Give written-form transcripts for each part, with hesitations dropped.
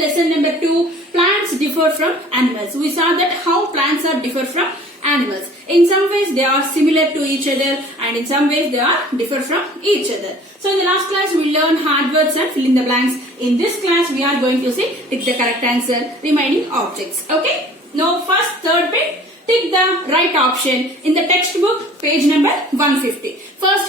lesson number 2. Plants differ from animals. We saw that how plants are differ from animals. In some ways they are similar to each other and in some ways they are differ from each other. So in the last class we learned hard words and fill in the blanks. In this class we are going to see tick the correct answer, remaining objects. Okay. Now first third bit, tick the right option in the textbook page number 150. First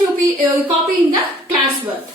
you copy in the classwork.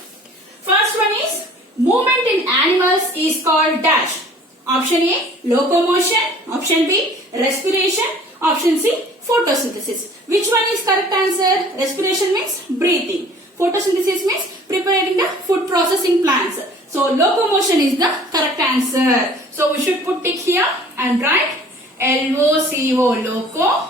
First one is movement in animals is called dash. Option A, locomotion. Option B, respiration. Option C, photosynthesis. Which one is correct answer? Respiration means breathing. Photosynthesis means preparing the food processing plants. So locomotion is the correct answer. So we should put tick here and write L-O-C-O, loco,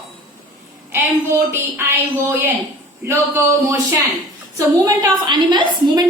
M-O-T-I-O-N, locomotion. So movement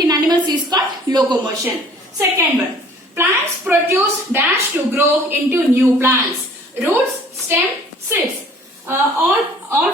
in animals is called locomotion. Second one, plants produce dash to grow into new plants. Roots, stem, seeds. All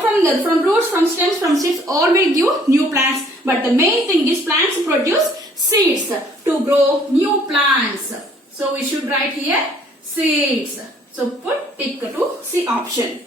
from roots, from stems, from seeds, all will give new plants. But the main thing is plants produce seeds to grow new plants. So we should write here seeds. So put tick to C option.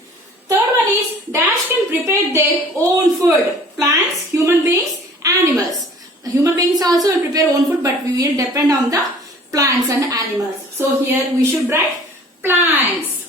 Third one is dash can prepare their own food. Plants, human beings, animals. Human beings also will prepare own food, but we will depend on the plants and animals. So here we should write plants.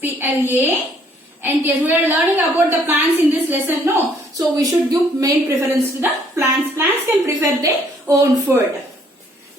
P-L-A-N-T-S. We are learning about the plants in this lesson, no? So we should give main preference to the plants. Plants can prepare their own food.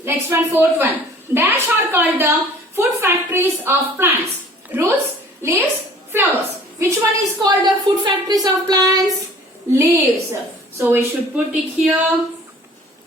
Next one, fourth one. Dash are called the food factories of plants. Roots, leaves, flowers. Which one is called the food factories of plants? Leaves. So we should put it here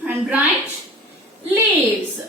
and write leaves.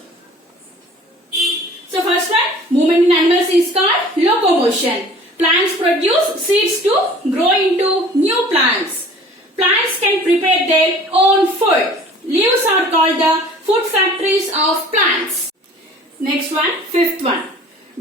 So first one, movement in animals is called locomotion. Plants produce seeds to grow into new plants. Plants can prepare their own food. Leaves are called the food factories of plants. Next one, fifth one.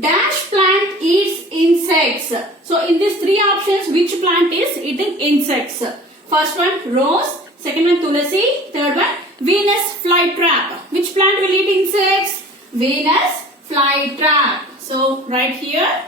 Dash plant eats insects. So in these three options, which plant is eating insects? First one, rose. Second one, tulasi. Third one, Venus flytrap. Which plant will eat insects? Venus flytrap. So write here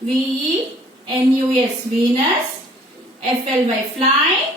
V-E-N-U-S, Venus, F-L-Y, fly,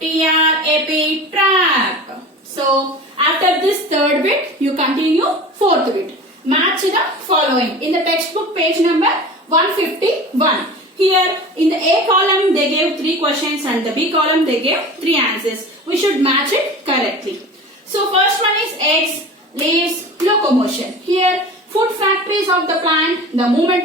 T-R-A-P, trap. So after this third bit, you continue fourth bit. Match the following. In the textbook page number 151. Here in the A column they gave 3 questions and the B column they gave 3 answers. We should match it correctly. So first one is eggs, leaves, locomotion. Here food factories of the plant, the movement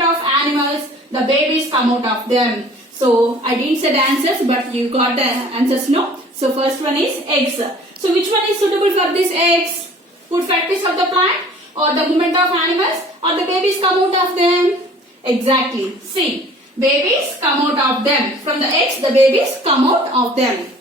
of animals, the babies come out of them. So I didn't say the answers but you got the answers, no? So first one is eggs. So which one is suitable for these eggs? Food factories of the plant or the movement of animals or the babies come out of them? Exactly. See. Babies come out of them. From the eggs, the babies come out of them.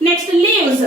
Next, leaves.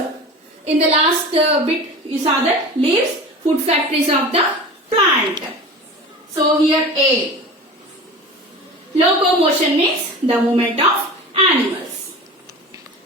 In the last bit, you saw that leaves, food factories of the plant. So here A. Locomotion means the movement of animals.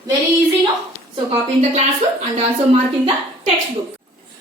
Very easy, no? So copy in the classbook and also mark in the textbook.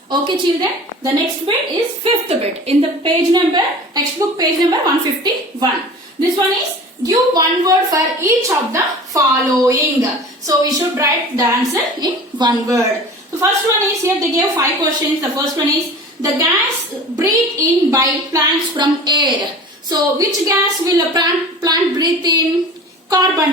Okay children, the next bit is fifth bit in the page number, textbook page number 151. This one is give one word for each of the following. So we should write the answer in one word. The first one is here they gave 5 questions. The first one is the gas breathed in by plants from air. So which gas will a plant breathe in? Carbon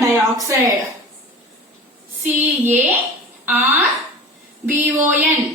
dioxide. C-A-R-B-O-N,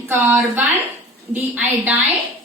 carbon, D-I,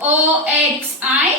O-X-I-D-E,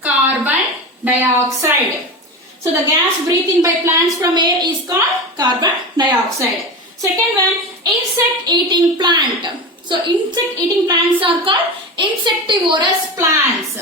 carbon dioxide. So the gas breathed in by plants from air is called carbon dioxide. Second one, insect eating plant. So insect eating plants are called insectivorous plants.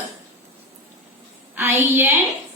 I-N-S-E-C-T,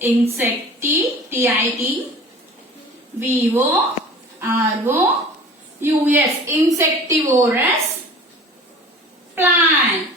insecti, T-I-T, V-O-R-O-U-S, insectivorous plant.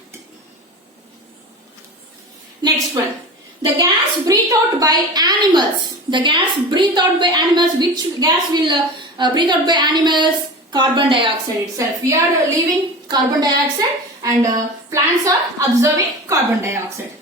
Next one. The gas breathed out by animals. The gas breathed out by animals. Which gas will breathe out by animals? Carbon dioxide itself. We are leaving carbon dioxide and plants are absorbing carbon dioxide.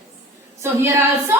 So here also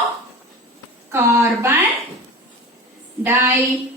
carbon dioxide.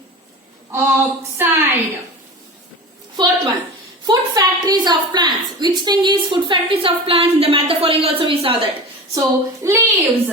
Fourth one, food factories of plants. Which thing is food factories of plants? In the math of following also we saw that. So leaves,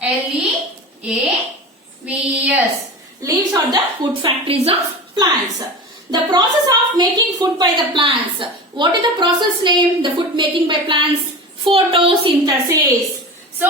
L-E-A-V-E-S. Leaves are the food factories of plants. The process of making food by the plants. What is the process name? The food making by plants? Photosynthesis. So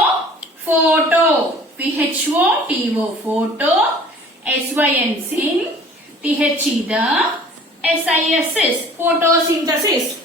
photo, P-H-O-T-O, photo, S-Y-N, syn, T-H-E, the S-I-S-S, photosynthesis.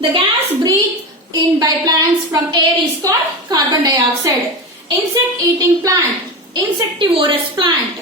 The gas breathed in by plants from air is called carbon dioxide. Insect eating plant, insectivorous plant.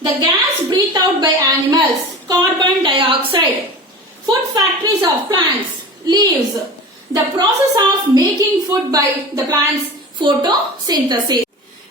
The gas breathed out by animals, carbon dioxide. Food factories of plants, leaves. The process of making food by the plants, photosynthesis.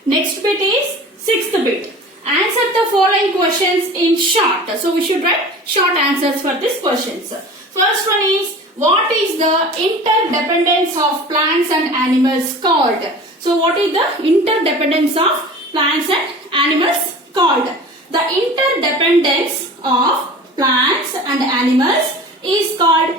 Next bit is sixth bit. Answer the following questions in short. So we should write short answers for these questions. First one is, what is the interdependence of plants and animals called? So what is the interdependence of plants and animals called? The interdependence of plants and animals is called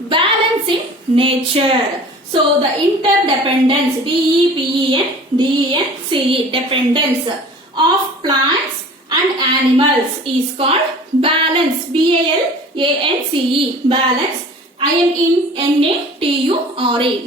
balance in nature. So the interdependence, D-E-P-E-N-D-E-N-C-E, dependence of plants and animals is called balance, B-A-L-A-N-C-E, balance, I-N-N-A-T-U-R-E,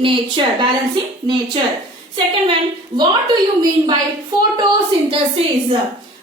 nature, balance in nature. Second one, what do you mean by photosynthesis?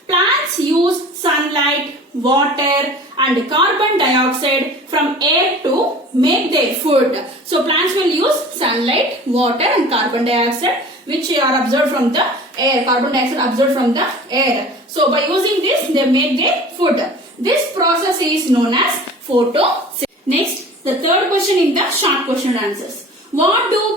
Plants use sunlight, water and carbon dioxide from air to make their food. So plants will use sunlight, water and carbon dioxide which are absorbed from the air, carbon dioxide absorbed from the air. So by using this they make their food. This process is known as photosynthesis. Next, the third question in the short question answers. What do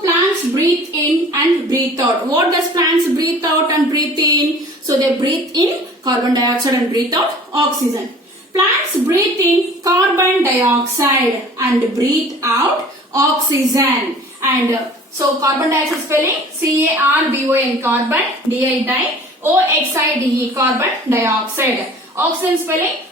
plants breathe in and breathe out? What does plants breathe out and breathe in? So they breathe in carbon dioxide and breathe out oxygen. Plants breathe in carbon dioxide and breathe out oxygen. And so carbon dioxide spelling C-A-R-B-O-N, carbon, D-I-D-I, O-X-I-D-E, carbon dioxide. Oxygen spelling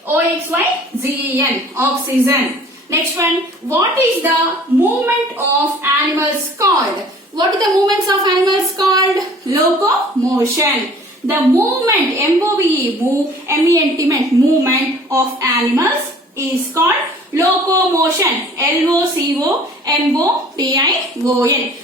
O-X-Y-Z-E-N, oxygen. Next one, what is the movement of animals called? What are the movements of animals called? Locomotion. The movement, M-O-V-E, move, M-E-N-T, movement of animals is called locomotion. L-O-C-O-M-O-T-I-O-N,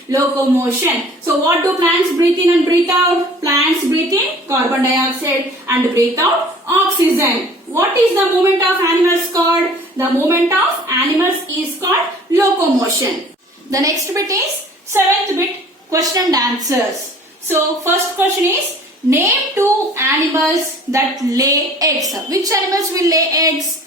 locomotion. So what do plants breathe in and breathe out? Plants breathe in carbon dioxide and breathe out oxygen. What is the movement of animals called? The movement of animals is called locomotion. The next bit is seventh bit, question and answers. So first question is, name two animals that lay eggs. Which animals will lay eggs?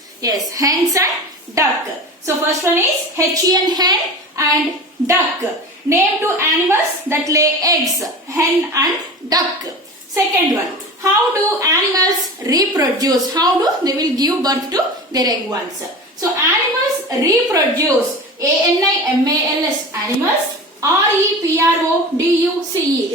Yes, hens and duck. So first one is H-E-N, hen and duck. Name two animals that lay eggs, hen and duck. Second one, how do animals reproduce? How do they will give birth to their young ones? So animals reproduce, A-N-I-M-A-L-S, animals, R-E-P-R-O-D-U-C-E,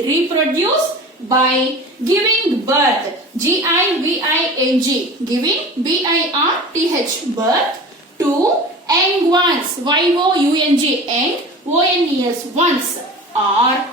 reproduce by giving birth, G-I-V-I-N-G, giving, B-I-R-T-H, birth to young ones, Y-O-U-N-G, young, O-N-E-S, ones, or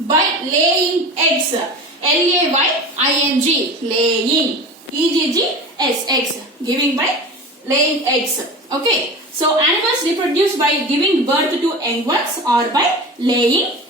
by laying eggs, L-A-Y-I-N-G, laying, E-G-G-S-X, giving by laying eggs. Okay, so animals reproduce by giving birth to young ones or by laying.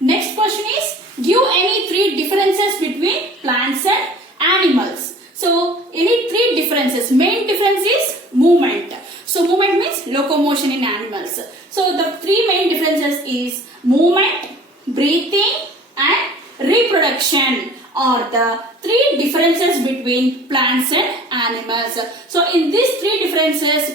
Next question is, give any three differences between plants and animals. So any three differences. Main difference is movement. So movement means locomotion in animals. So the three main differences is movement, breathing and reproduction are the three differences between plants and animals. So in these three differences,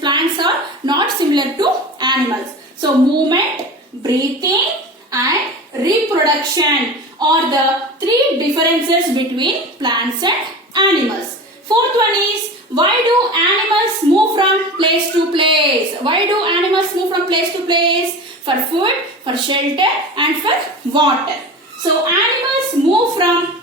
plants are not similar to animals. So movement, breathing and reproduction are the three differences between plants and animals. Fourth one is, why do animals move from place to place? Why do animals move from place to place? for food, for shelter and for water. So animals move from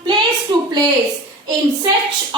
place to place in search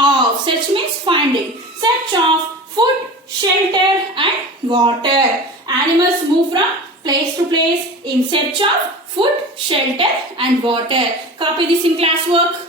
means finding, search of food, shelter and water. Animals move from place to place in search of food, shelter and water. Copy this in classwork.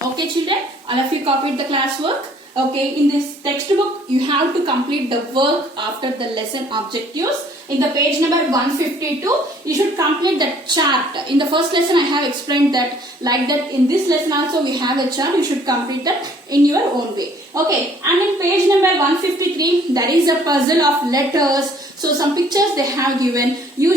Okay children, all of you copied the classwork. Okay, in this textbook you have to complete the work after the lesson objectives. In the page number 152, you should complete the chart. In the first lesson I have explained that like that. In this lesson also we have a chart. You should complete that in your own way. Okay, and in page number 153 there is a puzzle of letters. So some pictures they have given. You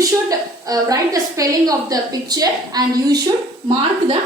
should write the spelling of the picture and you should mark the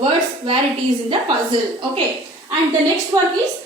words where it is in the puzzle. Okay, and the next work is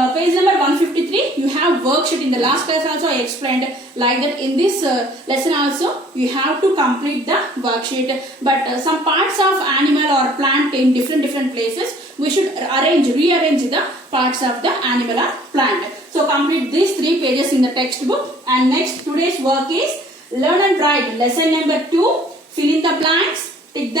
page number 153. You have worksheet. In the last class also I explained like that. In this lesson also you have to complete the worksheet, but some parts of animal or plant in different places we should rearrange the parts of the animal or plant. So complete these 3 pages in the textbook. And next, today's work is learn and write lesson number 2. Fill in the blanks, tick the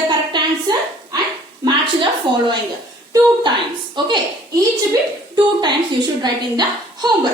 correct answer and match the following 2 times. Okay, each bit 2 times you should write in the homework.